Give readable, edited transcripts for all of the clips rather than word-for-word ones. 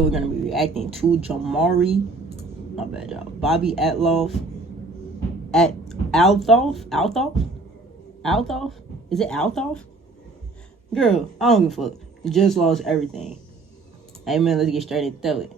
video, we're going to be reacting to Jamari. My bad, y'all. Bobbi Althoff. Althoff? Is it Althoff? Girl, I don't give a fuck. You just lost everything. Hey, man, let's get straight into it.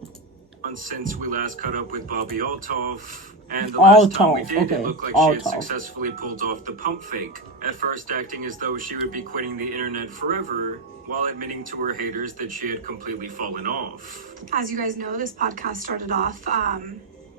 Since we last caught up with Bobbi Althoff, and the last time we did, it looked like she had successfully pulled off the pump fake. At first acting as though she would be quitting the internet forever, while admitting to her haters that she had completely fallen off. As you guys know, this podcast started off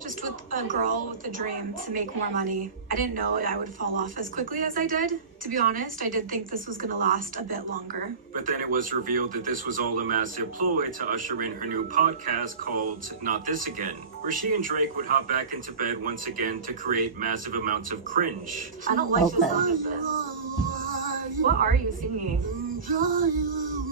just with a girl with a dream to make more money. I didn't know I would fall off as quickly as I did. To be honest, I did think this was going to last a bit longer. But then it was revealed that this was all a massive ploy to usher in her new podcast called Not This Again, where she and Drake would hop back into bed once again to create massive amounts of cringe. I don't like the sound of this. What are you singing?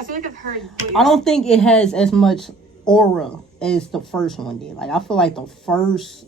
I feel like I've heard... I don't think it has as much aura as the first one did. Like, I feel like the first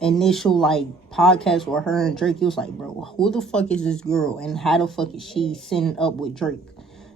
initial, like, podcast with her and Drake, it was like, bro, who the fuck is this girl? And how the fuck is she sitting up with Drake?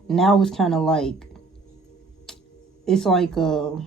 Now it's kind of like... It's like a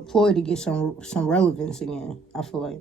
ploy to get some relevance again, I feel like.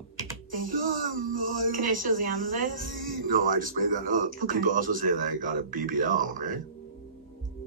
Can I Shazam this? No, I just made that up. Okay. People also say that I got a BBL, right?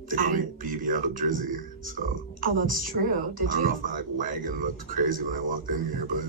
They call me BBL Drizzy, so... Oh, that's true. Did I don't know if my, like, wagon looked crazy when I walked in here, but...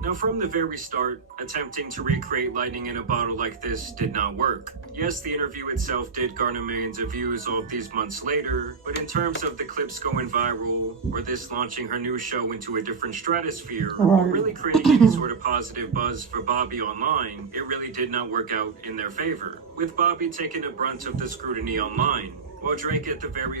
Now, from the very start, attempting to recreate lightning in a bottle like this did not work. Yes, the interview itself did garner millions of views all of these months later, but in terms of the clips going viral, or this launching her new show into a different stratosphere, or really creating any sort of positive buzz for Bobbi online, it really did not work out in their favor, with Bobbi taking the brunt of the scrutiny online, while Drake at the very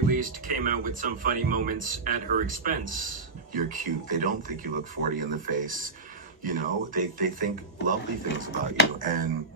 least came out with some funny moments at her expense. You're cute. They don't think you look 40 in the face. You know, they think lovely things about you. And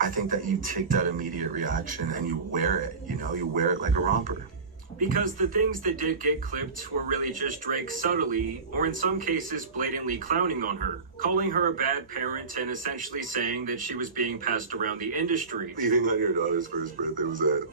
I think that you take that immediate reaction and you wear it, you know, you wear it like a romper. Because the things that did get clipped were really just Drake subtly, or in some cases blatantly clowning on her, calling her a bad parent and essentially saying that she was being passed around the industry. Leaving on your daughter's first birthday was a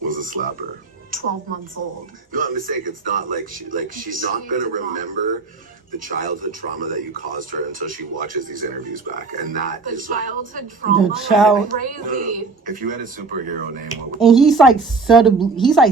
slapper. 12 months old. No, I'm mistaken. It's not like she's not gonna remember the childhood trauma that you caused her until she watches these interviews back, and that the is childhood trauma. Crazy. If you had a superhero name, what would... And he's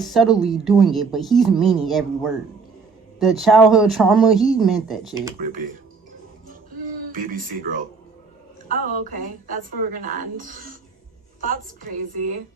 subtly doing it, but he's meaning every word. The childhood trauma, he meant that shit. Would it be? BBC girl. Oh, okay. That's where we're gonna end. That's crazy.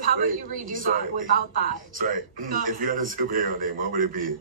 How about you redo that without that? Sorry. If you had a superhero name, what would it be?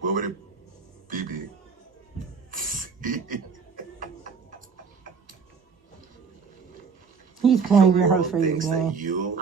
What would it be? He's playing with her face, man. That you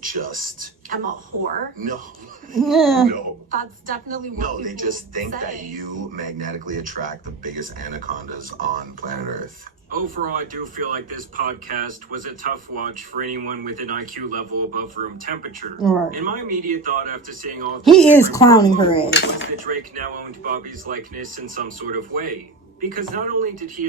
just... I'm a whore? No. Yeah. No. That's definitely what No, they just think that you magnetically attract the biggest anacondas on planet Earth. Overall, I do feel like this podcast was a tough watch for anyone with an IQ level above room temperature. Right. And my immediate thought after seeing all of he is clowning her ass was that Drake now owned Bobbi's likeness in some sort of way. Because not only did he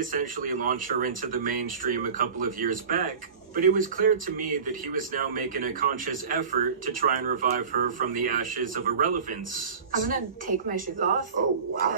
essentially launch her into the mainstream a couple of years back, but it was clear to me that he was now making a conscious effort to try and revive her from the ashes of irrelevance. I'm gonna take my shoes off. Oh, wow.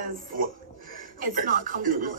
It's not comfortable.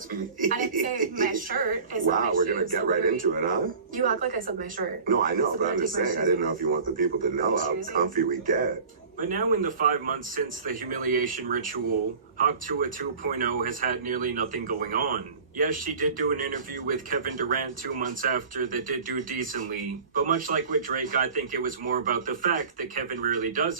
I didn't say my shirt. I said wow, my we're shoes. going to get right into it, huh? You act like I said my shirt. No, I know, but I'm just saying, I didn't know if you want the people to know how comfy we get. But now in the 5 months since the humiliation ritual, Hawk Tua 2.0 has had nearly nothing going on. Yes, she did do an interview with Kevin Durant 2 months after that did do decently, but much like with Drake, I think it was more about the fact that Kevin rarely does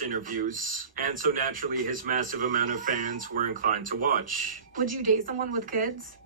interviews, and so naturally his massive amount of fans were inclined to watch. Would you date someone with kids?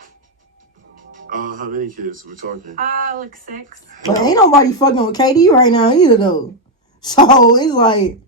How many kids are we talking? Like 6. But ain't nobody fucking with KD right now either, though. So it's like,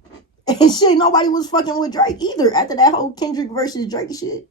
and shit, nobody was fucking with Drake either after that whole Kendrick versus Drake shit.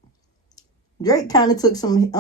Drake kind of took some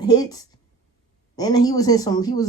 hits, and he was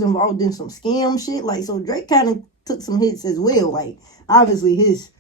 involved in some scam shit. Like, so Drake kind of took some hits as well. Like, obviously his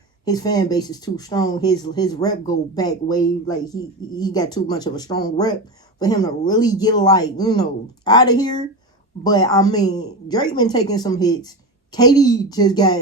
fan base is too strong. His rep go back way, like he got too much of a strong rep for him to really get, like, you know, out of here. But I mean, Drake been taking some hits. Katie just got,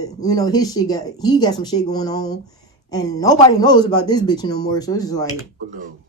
he got some shit going on, and nobody knows about this bitch no more. So it's just like, No.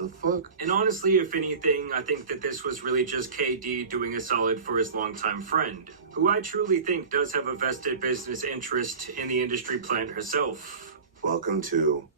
The fuck? And honestly, if anything, I think that this was really just KD doing a solid for his longtime friend, who I truly think does have a vested business interest in the industry plant herself. Welcome to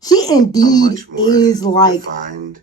she a indeed much more is like defined,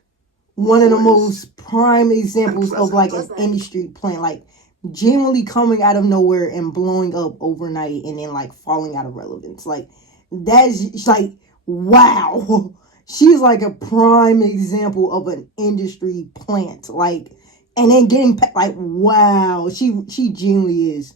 one of the poised, most prime examples of like an Pleasant. industry plant, like genuinely coming out of nowhere and blowing up overnight and then like falling out of relevance. Like that's like, wow. She's like a prime example of an industry plant. Like, and then getting like, wow, she genuinely is.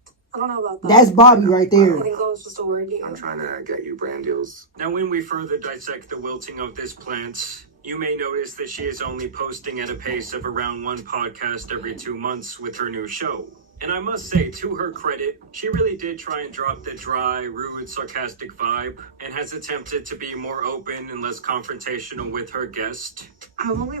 I don't know about that. That's Bobbi right I there. think that was just a word game. I'm trying to get you brand deals. Now, when we further dissect the wilting of this plant, you may notice that she is only posting at a pace of around one podcast every 2 months with her new show. And I must say, to her credit, she really did try and drop the dry, rude, sarcastic vibe, and has attempted to be more open and less confrontational with her guest. I've only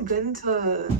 been to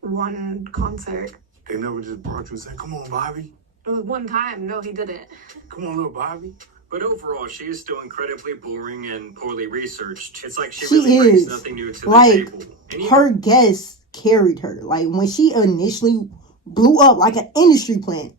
one concert. They never just brought you and said, come on, Bobby. It was one time. No, he didn't. Come on, little Bobby. But overall, she is still incredibly boring and poorly researched. It's like she She really brings is. nothing new to the Like, table. And even her guests carried her. Like, when she initially blew up like an industry plant,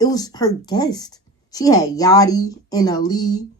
it was her guest. She had Yachty and Ali,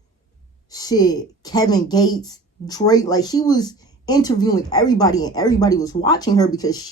shit, Kevin Gates, Drake. Like, she was interviewing everybody, and everybody was watching her because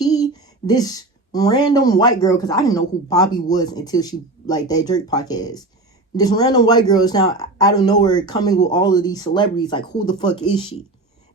this random white girl, because I didn't know who Bobbi was until she, like, that Drake podcast. This random white girl is now out of nowhere coming with all of these celebrities. Like, who the fuck is she?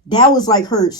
That was like her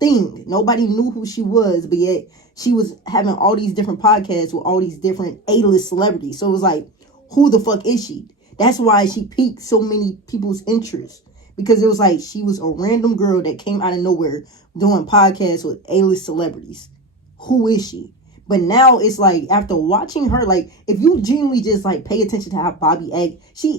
thing. Nobody knew who she was, but yet she was having all these different podcasts with all these different A-list celebrities. So it was like, who the fuck is she? That's why she piqued so many people's interest. Because it was like she was a random girl that came out of nowhere doing podcasts with A-list celebrities. Who is she? But now it's like, after watching her, like, if you genuinely just like pay attention to how Bobbi act, she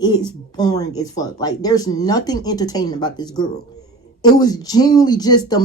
is boring as fuck. Like, there's nothing entertaining about this girl. It was genuinely just the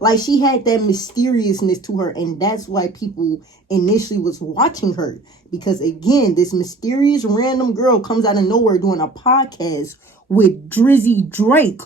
like, she had that mysteriousness to her, and that's why people initially was watching her. Because again, this mysterious random girl comes out of nowhere doing a podcast with Drizzy Drake.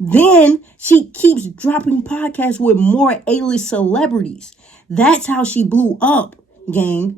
Then she keeps dropping podcasts with more A-list celebrities. That's how she blew up, gang.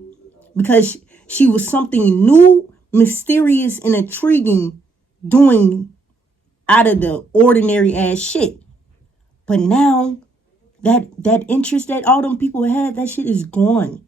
Because she was something new, mysterious, and intriguing doing out of the ordinary ass shit. But now that interest that all them people had, that shit is gone.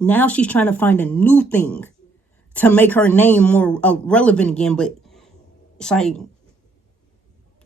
Now she's trying to find a new thing to make her name more relevant again. But it's like,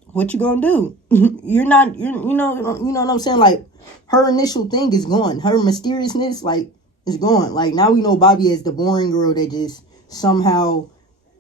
what you gonna do? You know what I'm saying? Like, her initial thing is gone. Her mysteriousness, like, is gone. Like, now we know Bobbi as the boring girl that just somehow.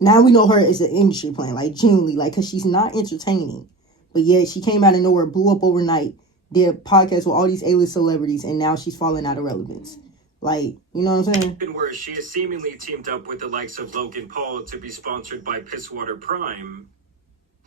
Now we know her as an industry plant, like, genuinely, like, because she's not entertaining. But yeah, she came out of nowhere, blew up overnight, did a podcast with all these A-list celebrities, and now she's falling out of relevance. Like, you know what I'm saying? even worse, she has seemingly teamed up with the likes of Logan Paul to be sponsored by Pisswater Prime.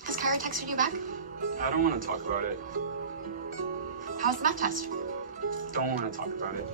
Has Kyra texted you back? I don't want to talk about it. How's the math test? Don't want to talk about it.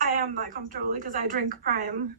I am that comfortable because I drink Prime.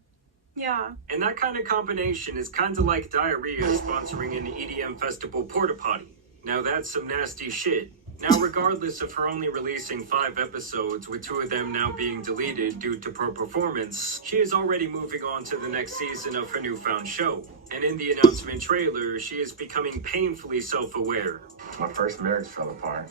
Yeah. And that kind of combination is kind of like diarrhea sponsoring an EDM festival porta potty. Now that's some nasty shit. Now, regardless of her only releasing 5 episodes, with 2 of them now being deleted due to poor performance, she is already moving on to the next season of her newfound show. And in the announcement trailer, she is becoming painfully self-aware. My first marriage fell apart.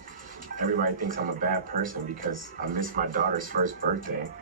Everybody thinks I'm a bad person because I missed my daughter's first birthday.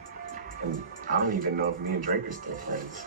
And I don't even know if me and Drake are still friends.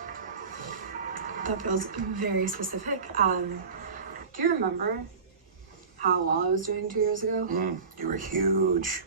That feels very specific. Do you remember how well I was doing 2 years ago? You were huge.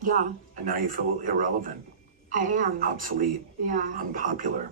Yeah, And now you feel irrelevant, I am. obsolete, Yeah. unpopular.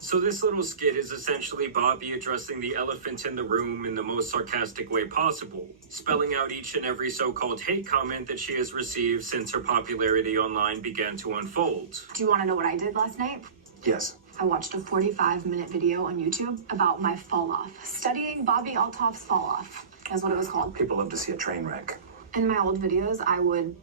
So this little skit is essentially Bobbi addressing the elephant in the room in the most sarcastic way possible, spelling out each and every so-called hate comment that she has received since her popularity online began to unfold. Do you want to know what I did last night? Yes. I watched a 45-minute video on YouTube about my fall off. Studying Bobbi Althoff's fall off. That's what it was called. People love to see a train wreck. In my old videos, I would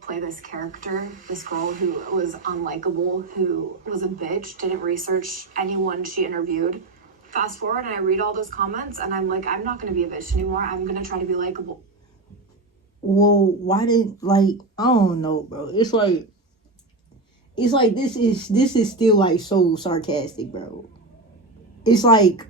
play this character, this girl who was unlikable, who was a bitch, didn't research anyone she interviewed. Fast forward and I read all those comments and I'm like, I'm not going to be a bitch anymore. I'm going to try to be likable. Well, why did, like, I don't know, bro. It's like this is still like so sarcastic, bro. It's like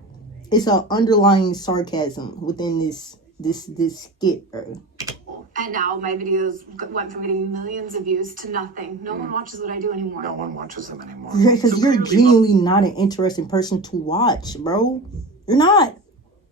it's an underlying sarcasm within this skit, bro. And now my videos went from getting millions of views to nothing. No one watches what I do anymore. No one watches them anymore. Yeah, because you're genuinely not an interesting person to watch, bro. You're not.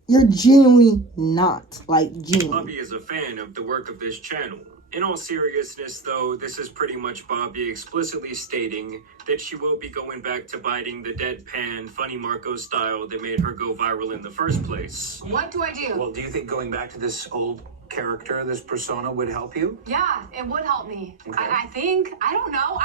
You're genuinely not. Like, genuinely. Bobbi is a fan of the work of this channel. In all seriousness, though, this is pretty much Bobbi explicitly stating that she will be going back to biting the deadpan, funny Marco style that made her go viral in the first place. What do I do? Well, do you think going back to this old character, this persona, would help you? Yeah, it would help me. Okay. I think. I don't know.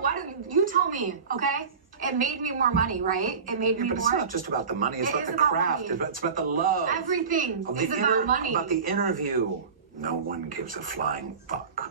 Why don't you tell me, okay? It made me more money, right? It made me But more. it's not just about the money. It's It about is the about craft. money. It's about the love. Everything of is about money. About the interview. No one gives a flying fuck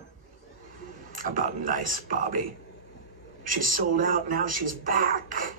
about nice Bobbi. She's sold out. Now she's back.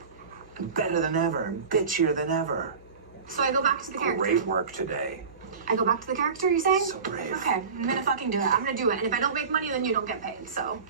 And better than ever. And bitchier than ever. So I go back to the character. Great work today. I go back to the character, you saying? So brave. Okay, I'm gonna fucking do it. I'm gonna do it. And if I don't make money, then you don't get paid, so.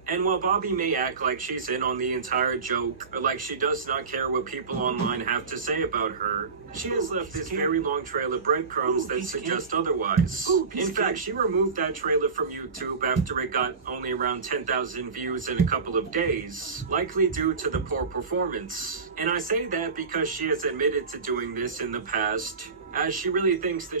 And while Bobbi may act like she's in on the entire joke, or like she does not care what people online have to say about her, she has left this very long trail of breadcrumbs that suggest otherwise. In fact, she removed that trailer from YouTube after it got only around 10,000 views in a couple of days, likely due to the poor performance. And I say that because she has admitted to doing this in the past, as she really thinks that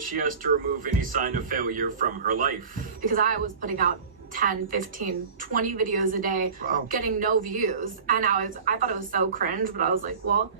she has to remove any sign of failure from her life. Because I was putting out 10, 15, 20 videos a day, getting no views. And I thought it was so cringe, but I was like, well,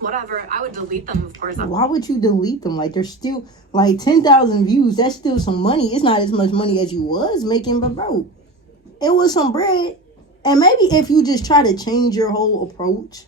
whatever. I would delete them, of course. Why would you delete them? Like, they're still, like, 10,000 views. That's still some money. It's not as much money as you was making, but, bro, it was some bread. And maybe if you just try to change your whole approach,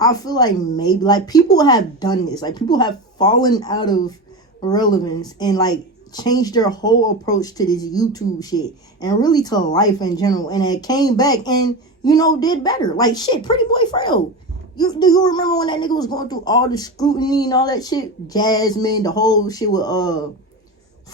I feel like maybe, like, people have done this. Like, people have fallen out of relevance and, like, changed their whole approach to this YouTube shit and really to life in general, and it came back and, you know, did better. Like, shit, Pretty Boy Fredo. Do you remember when that nigga was going through all the scrutiny and all that shit? Jasmine, the whole shit with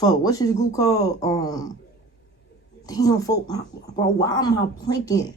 what's his group called? Damn, folk, bro, why am I blinking?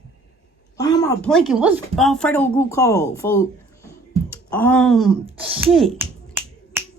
What's Fredo group called, folk? Shit,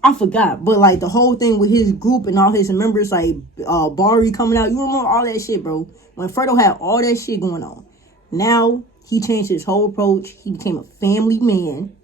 I forgot. But like the whole thing with his group and all his members, like Bari coming out. You remember all that shit, bro? When Fredo had all that shit going on. Now he changed his whole approach. He became a family man.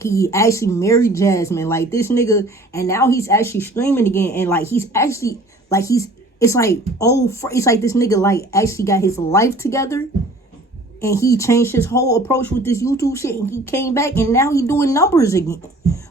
He actually married Jasmine, like this nigga, and now he's actually streaming again. And like he's actually like it's like this nigga like actually got his life together. And he changed his whole approach with this YouTube shit. And he came back and now he doing numbers again.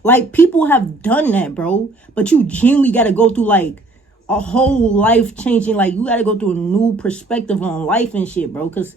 Like, people have done that, bro. But you genuinely got to go through, like, a whole life changing. Like, you got to go through a new perspective on life and shit, bro. Because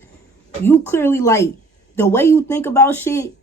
you clearly, like, the way you think about shit,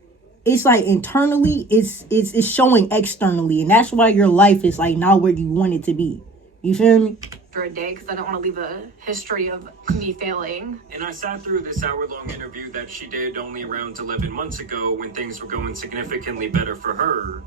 it's, like, internally, it's showing externally. And that's why your life is, like, not where you want it to be. You feel me? For a day, because I don't want to leave a history of me failing. And I sat through this hour-long interview that she did only around 11 months ago when things were going significantly better for her.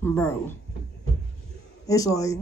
Bro, it's like...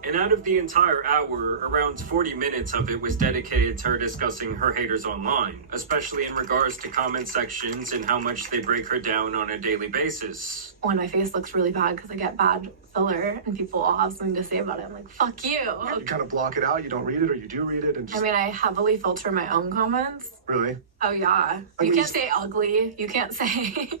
And out of the entire hour, around 40 minutes of it was dedicated to her discussing her haters online, especially in regards to comment sections and how much they break her down on a daily basis. When my face looks really bad because I get bad filler and people all have something to say about it, I'm like, fuck you. You kind of block it out, you don't read it, or you do read it and just... I mean, I heavily filter my own comments. Really? Oh, yeah. You can't say ugly. You can't say...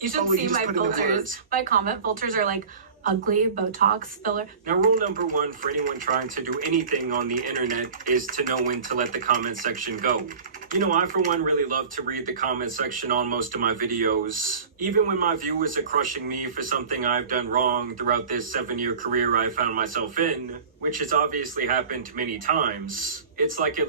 You should see my filters. My comment filters are like... ugly, Botox, filler. Now, rule number one for anyone trying to do anything on the internet is to know when to let the comment section go. You know, I, for one, really love to read the comment section on most of my videos. Even when my viewers are crushing me for something I've done wrong throughout this 7-year career I found myself in, which has obviously happened many times. It's like, at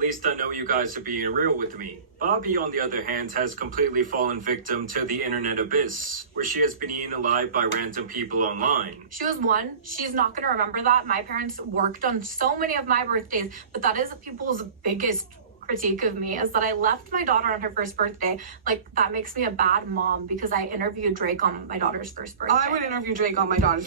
least I know you guys are being real with me. Bobbi, on the other hand, has completely fallen victim to the internet abyss, where she has been eaten alive by random people online. She was one. She's not going to remember that. My parents worked on so many of my birthdays, but that is people's biggest critique of me, is that I left my daughter on her first birthday. Like, that makes me a bad mom because I interviewed Drake on my daughter's first birthday. I would interview Drake on my daughter's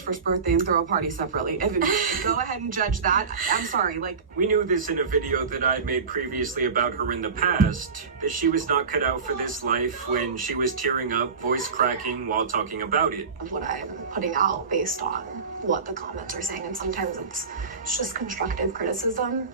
first birthday and throw a party separately. Go ahead and judge that. I'm sorry, like... We knew this in a video that I had made previously about her in the past, that she was not cut out for this life when she was tearing up, voice cracking while talking about it. What I'm putting out based on what the comments are saying, and sometimes it's just constructive criticism.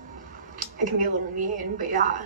It can be a little mean, but yeah.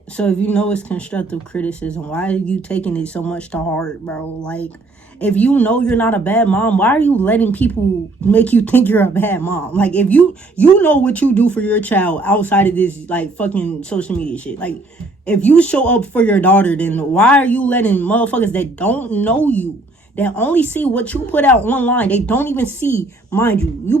So if you know it's constructive criticism, why are you taking it so much to heart, bro? Like, if you know you're not a bad mom, why are you letting people make you think you're a bad mom? Like, if you know what you do for your child outside of this, like, fucking social media shit. Like, if you show up for your daughter, then why are you letting motherfuckers that don't know you, that only see what you put out online, they don't even see, mind you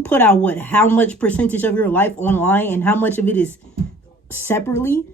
put out how much percentage of your life online and how much of it is separately?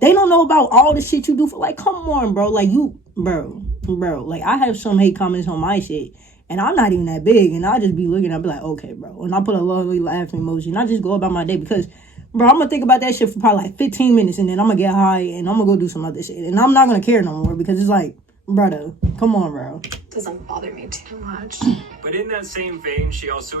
They don't know about all the shit you do for, like, come on, bro. Like, bro. Like, I have some hate comments on my shit, and I'm not even that big, and I'll just be looking, I'll be like, okay, bro. And I'll put a lovely laughing emoji, and I just go about my day because, bro, I'm going to think about that shit for probably, like, 15 minutes, and then I'm going to get high, and I'm going to go do some other shit. And I'm not going to care no more because it's like, brother, come on, bro. Doesn't bother me too much. But in that same vein, she also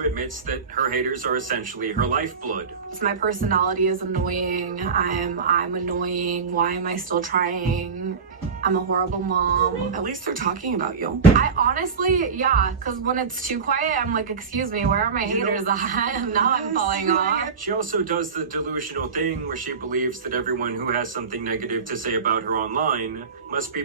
admits that her haters are essentially her lifeblood. My personality is annoying. I'm annoying. Why am I still trying? I'm a horrible mom. At least they're talking about you. I honestly, yeah, because when it's too quiet, I'm like, excuse me, where are my haters at? Now I'm falling off. She also does the delusional thing where she believes that everyone who has something negative to say about her online must be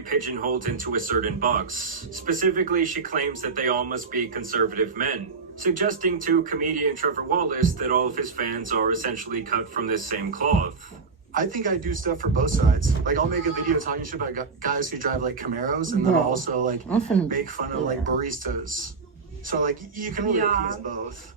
pigeonholed into a certain box. Specifically, she claims that they all must be conservative men, suggesting to comedian Trevor Wallace that all of his fans are essentially cut from this same cloth. I think I do stuff for both sides. Like, I'll make a video talking shit about guys who drive, like, Camaros, and then I'll also, like, make fun of, like, baristas. So, like, you can really appease both.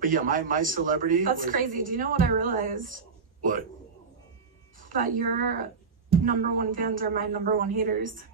But, yeah, my celebrity That's crazy. Do you know what I realized? What? That your number one fans are my number one haters.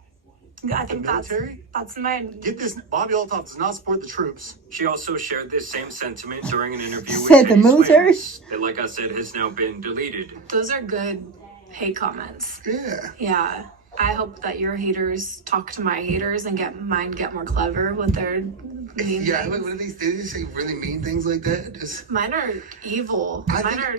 I think that's my... Get this, Bobbi Althoff does not support the troops. She also shared this same sentiment during an interview with Said the military? that, like I said, has now been deleted. Those are good hate comments. Yeah. Yeah. I hope that your haters talk to my haters and get more clever with their mean things. Like, what do they say really mean things like that? Just Mine are evil. Mine are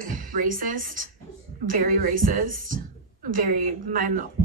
racist. Very racist.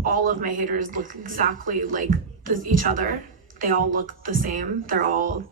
All of my haters look exactly like each other. They all look the same. They're all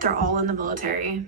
in the military.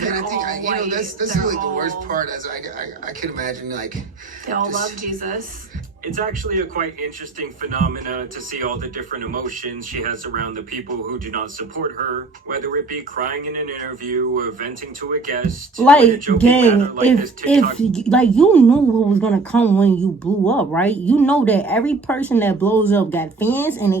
And I think that's really the worst part. As I can imagine, like, they all love Jesus. It's actually a quite interesting phenomena to see all the different emotions she has around the people who do not support her, whether it be crying in an interview or venting to a guest. Like, gang, if like, you knew what was gonna come when you blew up, right? You know that every person that blows up got fans, and they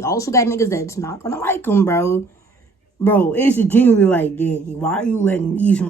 also got niggas that's not gonna like them, bro. Bro, it's genuinely like, gang, why are you letting these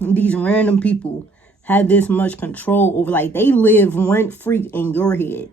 these random people have this much control over, like, they live rent-free in your head?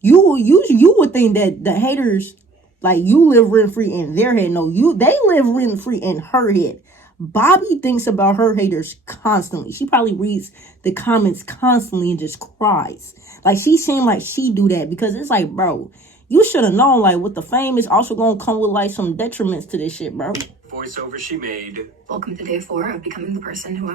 You would think that the haters, like, you live rent-free in their head. No, they live rent-free in her head. Bobbi thinks about her haters constantly. She probably reads the comments constantly and just cries. Like, she seemed like she do that because it's like, bro, you should have known, like, with the fame, it's also gonna come with, like, some detriments to this shit, bro. Voiceover she made. Welcome to day 4 of becoming the person who I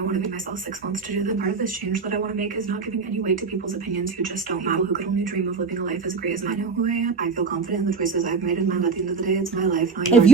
want to be myself 6 months to do. The part of this change that I want to make is not giving any weight to people's opinions who just don't matter, who could only dream of living a life as great as mine. I know who I am. I feel confident in the choices I've made in my life. At the end of the day, it's my life, not yours.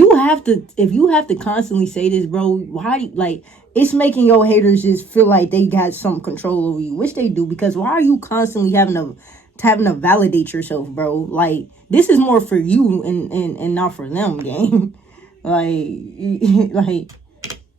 If you have to constantly say this, bro, why, like, it's making your haters just feel like they got some control over you, which they do, because why are you constantly having to validate yourself, bro? Like, this is more for you and not for them, gang. like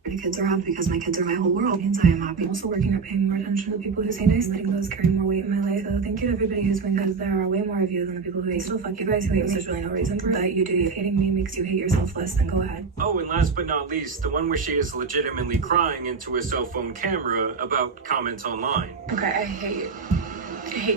My kids are happy because my kids are my whole world. Means I am happy. I'm also working at paying more attention to the people who say nice things. Those carry more weight in my life. So thank you to everybody who's been good. There are way more of you than the people who hate. Still fuck you guys who hate me. There's really no reason for that. You do. If hating me makes you hate yourself less, then go ahead. Oh, and last but not least, the one where she is legitimately crying into a cell phone camera about comments online. Okay, I hate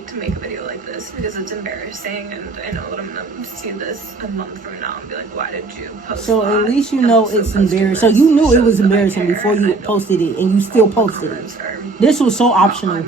to make a video like this because it's embarrassing, and I know that I'm gonna see this a month from now and be like, why did you post So that? at least you know it's embarrassing. So you knew it was embarrassing before you posted it, and you still posted it. This was so optional.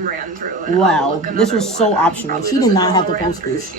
Wow, this was so optional. She did not have to post this.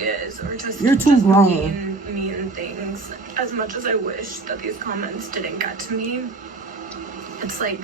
You're too grown. Mean things. As much as I wish that these comments didn't get to me, it's like,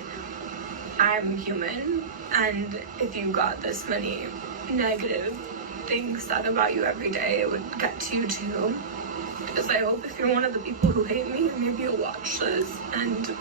I'm human, and if you got this many negative things said about you every day, it would get to you too. Because I hope if you're one of the people who hate me, maybe you'll watch this and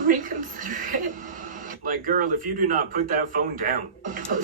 reconsider it. Like, girl, if you do not put that phone down.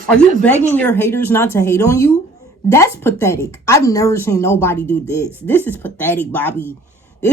Are you begging your haters not to hate on you? That's pathetic. I've never seen nobody do this. This is pathetic, Bobbi. Nah,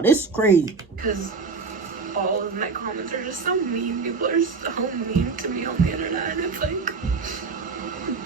this is crazy. Because all of my comments are just so mean. People are so mean to me on the internet, and it's like,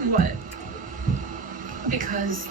what? Because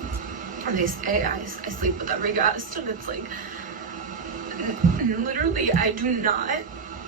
they say I sleep with every guest, and it's like, literally, I do not.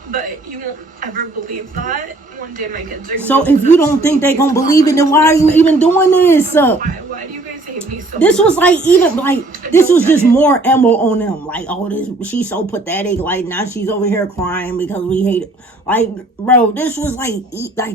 But you won't ever believe that. One day my kids are gonna. So if you don't think they gonna believe it, then why are you even doing this? Why do you guys hate me so This much? was this was just more ammo on them. Like, oh, she's so pathetic. Like, now she's over here crying because we hate it. Like, bro, this was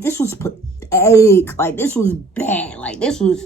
this was pathetic. Like, this was bad. Like, this was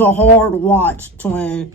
a hard watch, twin.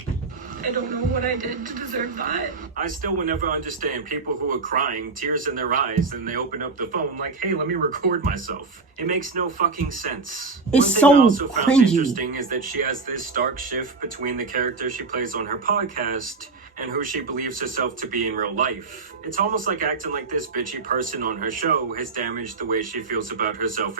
I don't know what I did to deserve that. I still will never understand people who are crying, tears in their eyes, and they open up the phone like, hey, let me record myself. It makes no fucking sense. It's One thing so I also found cringy. interesting is that she has this stark shift between the character she plays on her podcast and who she believes herself to be in real life. It's almost like acting like this bitchy person on her show has damaged the way she feels about herself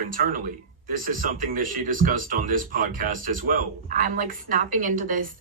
internally. This is something that she discussed on this podcast as well. I'm like snapping into this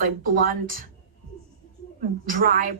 like blunt, dry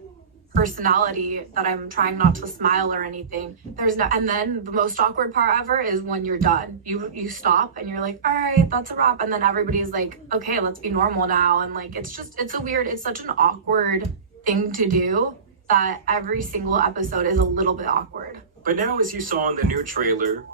personality that I'm trying not to smile or anything. And then the most awkward part ever is when you're done. You stop and you're like, all right, that's a wrap. And then everybody's like, okay, let's be normal now. And like, it's such an awkward thing to do that every single episode is a little bit awkward. But now, as you saw in the new trailer,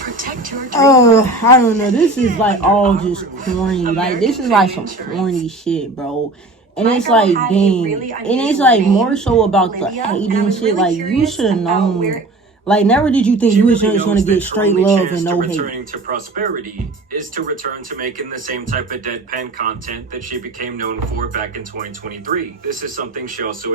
Protect your dream. I don't know. This is like all just corny. Like, this is like some corny shit, bro. And it's like, dang. And it's like more so about the hating shit. Like, you should have known. Like, never did you think you was just going to get straight love and no hate. Returning to prosperity is to return to making the same type of deadpan content that she became known for back in 2023. This is something she also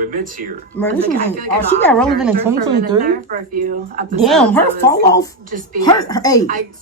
admits here. Bro, she got relevant in 2023? For a few episodes. Damn, her fall off.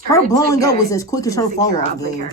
Her blowing up was as quick as her fall off, game.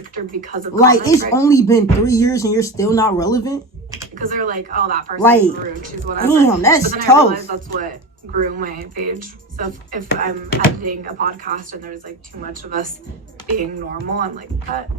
Like, it's only been 3 years and you're still not relevant? Because they're like, oh, that person's rude. She's whatever. Damn, that's but then tough. I realized that's what grew my page. So if I'm editing a podcast and there's like too much of us being normal, I'm like, cut.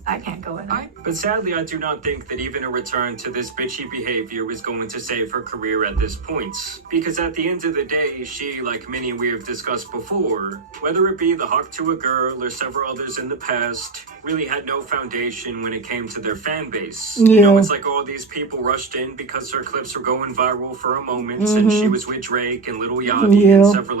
I can't go in it. But sadly, I do not think that even a return to this bitchy behavior was going to save her career at this point. Because at the end of the day, she, like many we have discussed before, whether it be the Hawk to a Girl or several others in the past, really had no foundation when it came to their fan base. Yeah. You know, it's like all these people rushed in because her clips were going viral for a moment, and she was with Drake and Lil Yachty and several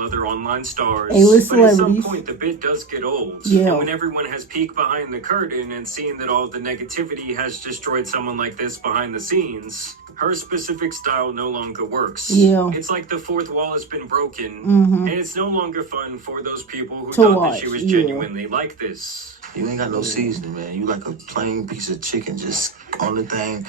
other online stars. But at some point, the bit does get old. And when everyone has peeked behind the curtain and seen that all the negativity has destroyed someone like this behind the scenes, her specific style no longer works. It's like the fourth wall has been broken, and it's no longer fun for those people who thought that she was genuinely like this. You ain't got no seasoning, man. You like a plain piece of chicken, just on the thing,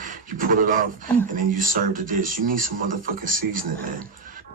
you pull it off, and then you serve the dish. You need some motherfucking seasoning, man.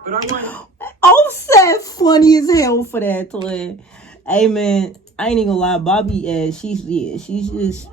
But I want... Offset funny as hell for that, twin. Hey, man, I ain't even gonna lie. Bobbi, she's just...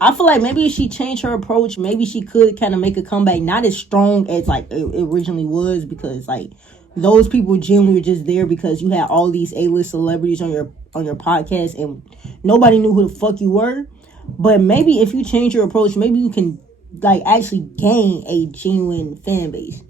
I feel like maybe if she changed her approach, maybe she could kind of make a comeback. Not as strong as, like, it originally was, because, like, those people generally were just there because you had all these A-list celebrities on your podcast and nobody knew who the fuck you were. But maybe if you change your approach, maybe you can like actually gain a genuine fan base.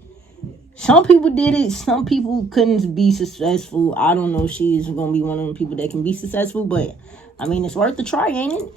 Some people did it. Some people couldn't be successful. I don't know if she is gonna be one of the people that can be successful, but I mean it's worth the try, ain't it?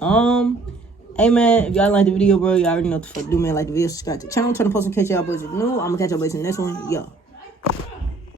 Hey man, if y'all like the video, bro, y'all already know what the fuck to do, man. Like the video, subscribe to the channel, turn the post and catch y'all boys if new. I'm gonna catch y'all boys in the next one. Yo.